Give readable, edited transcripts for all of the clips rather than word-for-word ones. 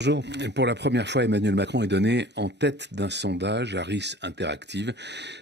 Bonjour. Pour la première fois, Emmanuel Macron est donné en tête d'un sondage Harris Interactive.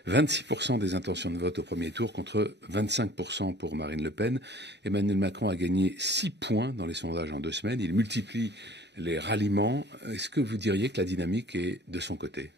26% des intentions de vote au premier tour contre 25% pour Marine Le Pen. Emmanuel Macron a gagné 6 points dans les sondages en 2 semaines. Il multiplie les ralliements. Est-ce que vous diriez que la dynamique est de son côté ?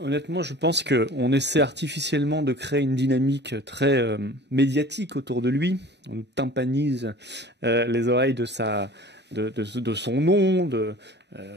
Honnêtement, je pense qu'on essaie artificiellement de créer une dynamique très médiatique autour de lui. On tympanise les oreilles de son nom,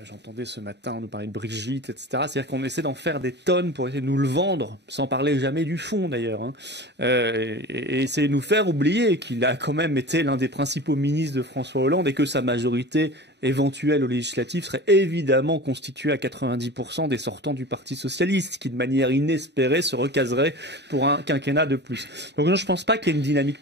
j'entendais ce matin, on nous parlait de Brigitte, etc. C'est-à-dire qu'on essaie d'en faire des tonnes pour essayer de nous le vendre, sans parler jamais du fond d'ailleurs, hein. Et essayer de nous faire oublier qu'il a quand même été l'un des principaux ministres de François Hollande et que sa majorité éventuelle aux législatives serait évidemment constituée à 90% des sortants du Parti Socialiste, qui de manière inespérée se recaserait pour un quinquennat de plus. Donc non, je ne pense pas qu'il y ait une dynamique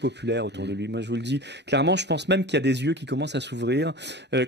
populaire autour de lui. Moi, je vous le dis clairement, je pense même qu'il y a des yeux qui commencent à s'ouvrir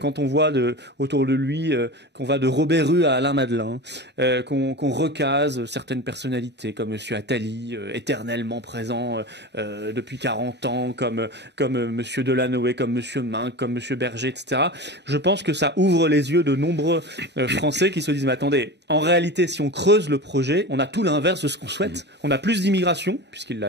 quand on voit autour de lui qu'on va de Robert Rue à Alain Madelin, qu'on recase certaines personnalités comme M. Attali, éternellement présent depuis 40 ans, comme M. Delanoë, comme M. Minc, comme M. Berger, etc. Je pense que ça ouvre les yeux de nombreux Français qui se disent « Mais attendez, en réalité, si on creuse le projet, on a tout l'inverse de ce qu'on souhaite. On a plus d'immigration, puisqu'il l'a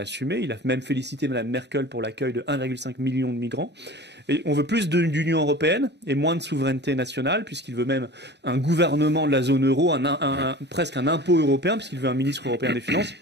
assumé. Il a même félicité Mme Merkel pour l'accueil de 1,5 million de migrants. Et on veut plus d'Union européenne et moins de souveraineté nationale, puisqu'il veut même un gouvernement de la zone euro, presque un impôt européen, puisqu'il veut un ministre européen des Finances.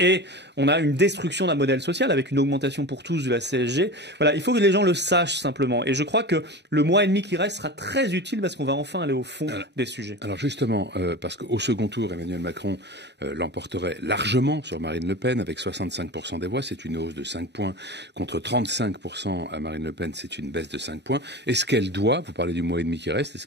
Et on a une destruction d'un modèle social avec une augmentation pour tous de la CSG. Voilà, il faut que les gens le sachent simplement. Et je crois que le mois et demi qui reste sera très utile parce qu'on va enfin aller au fond des sujets. Alors justement, parce qu'au second tour, Emmanuel Macron l'emporterait largement sur Marine Le Pen avec 65% des voix. C'est une hausse de 5 points contre 35% à Marine Le Pen. C'est une baisse de 5 points. Est-ce qu'elle doit, vous parlez du mois et demi qui reste, est-ce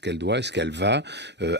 qu'elle va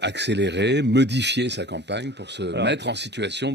accélérer, modifier sa campagne pour se mettre en situation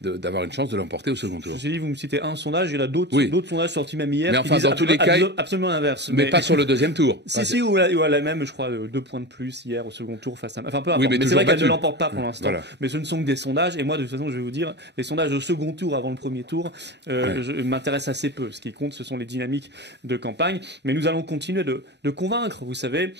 d'avoir une chance de l'emporter au second tour? Je me suis dit, vous me citez un sondage, il y en a d'autres sondages sortis même hier. Mais enfin, qui dans tous les cas, absolument l'inverse. Mais pas sur le deuxième tour. Si, ou elle a même, je crois, 2 points de plus hier au second tour face à... Enfin, peu importe. Oui, mais c'est vrai qu'elle ne l'emporte pas pour l'instant. Voilà. Mais ce ne sont que des sondages. Et moi, de toute façon, je vais vous dire, les sondages au second tour avant le premier tour m'intéressent assez peu. Ce qui compte, ce sont les dynamiques de campagne. Mais nous allons continuer de convaincre. Vous savez,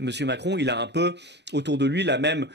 Monsieur Macron, il a un peu autour de lui la même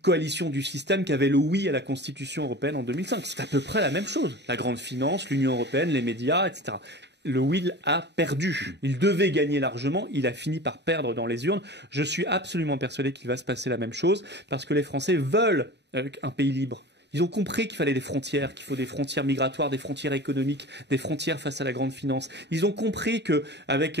coalition du système qu'avait le oui à la Constitution européenne en 2005. C'est à peu près la même chose. La grande finance, l'Union européenne, les médias, etc. Le oui a perdu. Il devait gagner largement. Il a fini par perdre dans les urnes. Je suis absolument persuadé qu'il va se passer la même chose parce que les Français veulent un pays libre. Ils ont compris qu'il fallait des frontières, qu'il faut des frontières migratoires, des frontières économiques, des frontières face à la grande finance. Ils ont compris que avec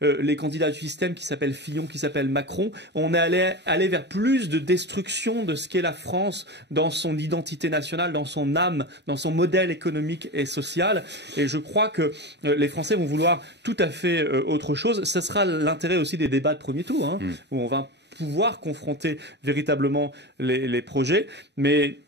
les candidats du système qui s'appellent Fillon, qui s'appellent Macron, on allait aller vers plus de destruction de ce qu'est la France dans son identité nationale, dans son âme, dans son modèle économique et social. Et je crois que les Français vont vouloir tout à fait autre chose. Ce sera l'intérêt aussi des débats de premier tour, hein, où on va pouvoir confronter véritablement les projets. Mais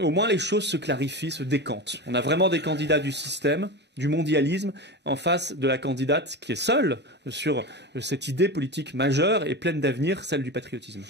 au moins les choses se clarifient, se décantent. On a vraiment des candidats du système, du mondialisme, en face de la candidate qui est seule sur cette idée politique majeure et pleine d'avenir, celle du patriotisme.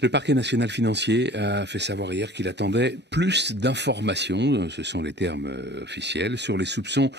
Le parquet national financier a fait savoir hier qu'il attendait plus d'informations, ce sont les termes officiels, sur les soupçons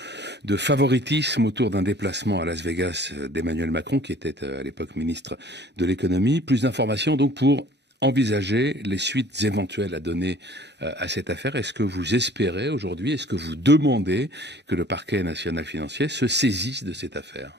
de favoritisme autour d'un déplacement à Las Vegas d'Emmanuel Macron, qui était à l'époque ministre de l'économie. Plus d'informations donc pour envisager les suites éventuelles à donner à cette affaire. Est-ce que vous espérez aujourd'hui, est-ce que vous demandez que le parquet national financier se saisisse de cette affaire?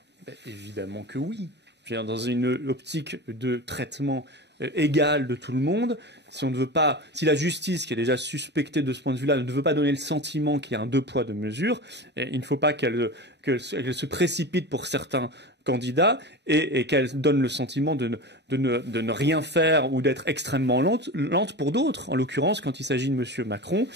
Évidemment que oui. Je veux dire, dans une optique de traitement égal de tout le monde, si on ne veut pas, si la justice, qui est déjà suspectée de ce point de vue-là, ne veut pas donner le sentiment qu'il y a un 2 poids 2 mesures, il ne faut pas qu'elle se précipite pour certains candidats et qu'elle donne le sentiment de ne rien faire ou d'être extrêmement lente pour d'autres. En l'occurrence, quand il s'agit de M. Macron,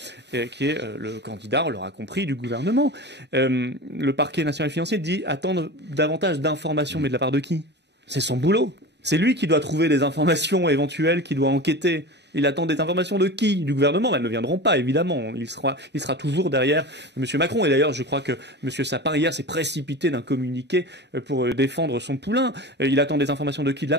qui est le candidat, on l'aura compris, du gouvernement. Le parquet national financier dit attendre davantage d'informations, mais de la part de qui? C'est son boulot. C'est lui qui doit trouver des informations éventuelles, qui doit enquêter. Il attend des informations de qui? Du gouvernement. Elles ne viendront pas, évidemment. Il sera toujours derrière M. Macron. Et d'ailleurs, je crois que M. Sapin, hier, s'est précipité d'un communiqué pour défendre son poulain. Il attend des informations de qui? De la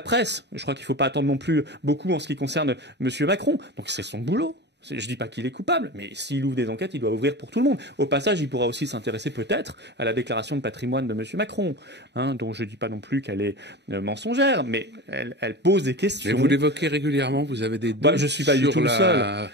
presse. Je crois qu'il ne faut pas attendre non plus beaucoup en ce qui concerne M. Macron. Donc c'est son boulot. Je ne dis pas qu'il est coupable, mais s'il ouvre des enquêtes, il doit ouvrir pour tout le monde. Au passage, il pourra aussi s'intéresser peut-être à la déclaration de patrimoine de M. Macron, dont je ne dis pas non plus qu'elle est mensongère, mais elle pose des questions. Mais vous l'évoquez régulièrement, vous avez des doutes je ne suis pas du tout le seul.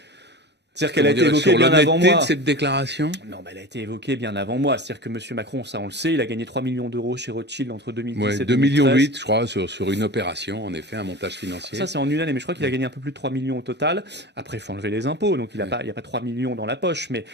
C'est-à-dire qu'elle a été évoquée sur bien avant moi. de cette déclaration? Non, elle a été évoquée bien avant moi. C'est-à-dire que M. Macron, ça on le sait, il a gagné 3 millions d'euros chez Rothschild entre 2010 et 2013. 2,8 millions, je crois, sur une opération, en effet, un montage financier. Ça, c'est en une année, mais je crois qu'il a gagné un peu plus de 3 millions au total. Après, il faut enlever les impôts, donc il n'y a pas 3 millions dans la poche. Mais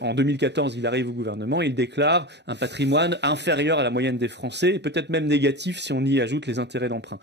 en 2014, il arrive au gouvernement, il déclare un patrimoine inférieur à la moyenne des Français, et peut-être même négatif si on y ajoute les intérêts d'emprunt.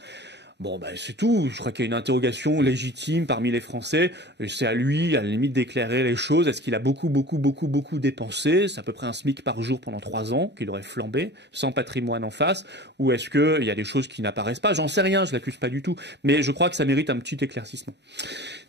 Bon, c'est tout. Je crois qu'il y a une interrogation légitime parmi les Français. C'est à lui, à la limite, d'éclairer les choses. Est-ce qu'il a beaucoup dépensé? C'est à peu près un SMIC par jour pendant 3 ans qu'il aurait flambé, sans patrimoine en face. Ou est-ce qu'il y a des choses qui n'apparaissent pas? J'en sais rien, je l'accuse pas du tout. Mais je crois que ça mérite un petit éclaircissement.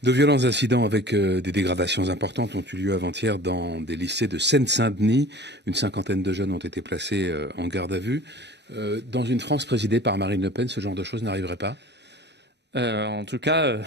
De violents incidents avec des dégradations importantes ont eu lieu avant-hier dans des lycées de Seine-Saint-Denis. Une cinquantaine de jeunes ont été placés en garde à vue. Dans une France présidée par Marine Le Pen, ce genre de choses n'arriverait pas? En tout cas,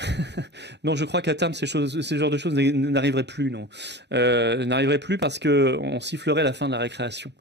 non, je crois qu'à terme, ces genres de choses n'arriveraient plus, non. N'arriveraient plus parce que on sifflerait la fin de la récréation.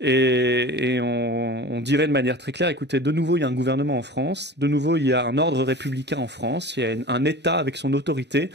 Et on dirait de manière très claire, écoutez, de nouveau, il y a un gouvernement en France, de nouveau, il y a un ordre républicain en France, il y a un État avec son autorité,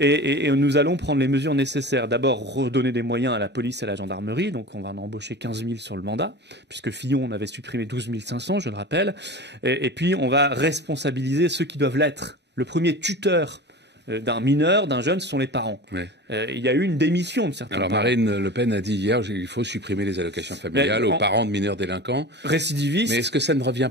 et nous allons prendre les mesures nécessaires. D'abord, redonner des moyens à la police et à la gendarmerie, donc on va en embaucher 15 000 sur le mandat, puisque Fillon en avait supprimé 12 500, je le rappelle, et puis on va responsabiliser ceux qui doivent l'être. Le premier tuteur d'un mineur, d'un jeune, ce sont les parents. Ouais. Il y a eu une démission de certains parents. Marine Le Pen a dit hier qu'il faut supprimer les allocations familiales aux parents de mineurs délinquants. Récidivistes. Mais est-ce que ça ne revient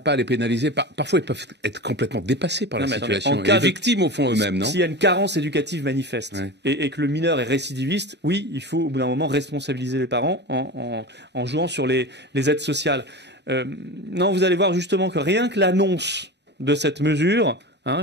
pas à les pénaliser? Parfois, ils peuvent être complètement dépassés par la situation et victimes au fond eux-mêmes, non? S'il y a une carence éducative manifeste et que le mineur est récidiviste, oui, il faut au bout d'un moment responsabiliser les parents en jouant sur les aides sociales. Non, vous allez voir justement que rien que l'annonce de cette mesure,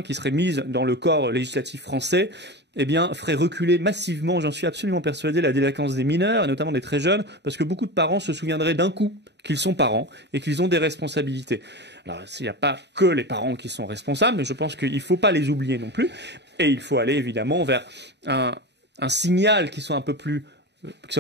qui serait mise dans le corps législatif français, ferait reculer massivement, j'en suis absolument persuadé, la délinquance des mineurs, et notamment des très jeunes, parce que beaucoup de parents se souviendraient d'un coup qu'ils sont parents et qu'ils ont des responsabilités. Alors, il n'y a pas que les parents qui sont responsables, mais je pense qu'il ne faut pas les oublier non plus, et il faut aller évidemment vers un signal qui soit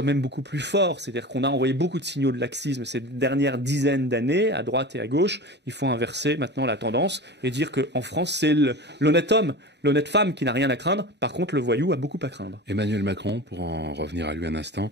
même beaucoup plus fort, c'est-à-dire qu'on a envoyé beaucoup de signaux de laxisme ces dernières dizaines d'années, à droite et à gauche. Il faut inverser maintenant la tendance et dire qu'en France, c'est l'honnête homme, l'honnête femme qui n'a rien à craindre. Par contre, le voyou a beaucoup à craindre. Emmanuel Macron, pour en revenir à lui un instant,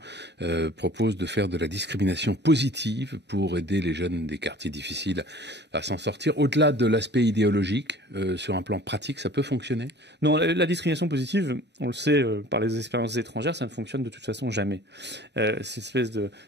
propose de faire de la discrimination positive pour aider les jeunes des quartiers difficiles à s'en sortir. Au-delà de l'aspect idéologique, sur un plan pratique, ça peut fonctionner? Non, la discrimination positive, on le sait par les expériences étrangères, ça ne fonctionne de toute façon jamais.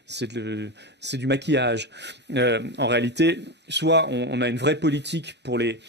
C'est du maquillage. En réalité, soit on a une vraie politique pour les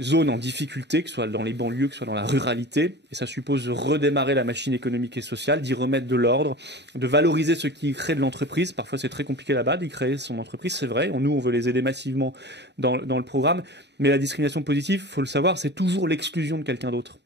zones en difficulté, que ce soit dans les banlieues, que ce soit dans la ruralité, et ça suppose de redémarrer la machine économique et sociale, d'y remettre de l'ordre, de valoriser ceux qui créent de l'entreprise. Parfois, c'est très compliqué là-bas d'y créer son entreprise, c'est vrai. Nous, on veut les aider massivement dans le programme. Mais la discrimination positive, il faut le savoir, c'est toujours l'exclusion de quelqu'un d'autre,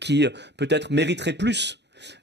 qui peut-être mériterait plus,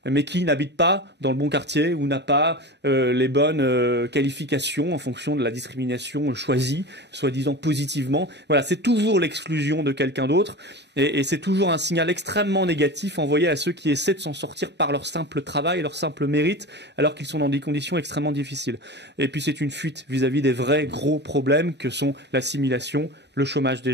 mais qui n'habite pas dans le bon quartier ou n'a pas les bonnes qualifications en fonction de la discrimination choisie, soi-disant positivement. Voilà, c'est toujours l'exclusion de quelqu'un d'autre et c'est toujours un signal extrêmement négatif envoyé à ceux qui essaient de s'en sortir par leur simple travail, leur simple mérite, alors qu'ils sont dans des conditions extrêmement difficiles. Et puis c'est une fuite vis-à-vis des vrais gros problèmes que sont l'assimilation, le chômage des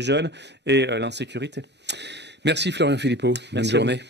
jeunes et l'insécurité. Merci Florian Philippot. Bonne journée.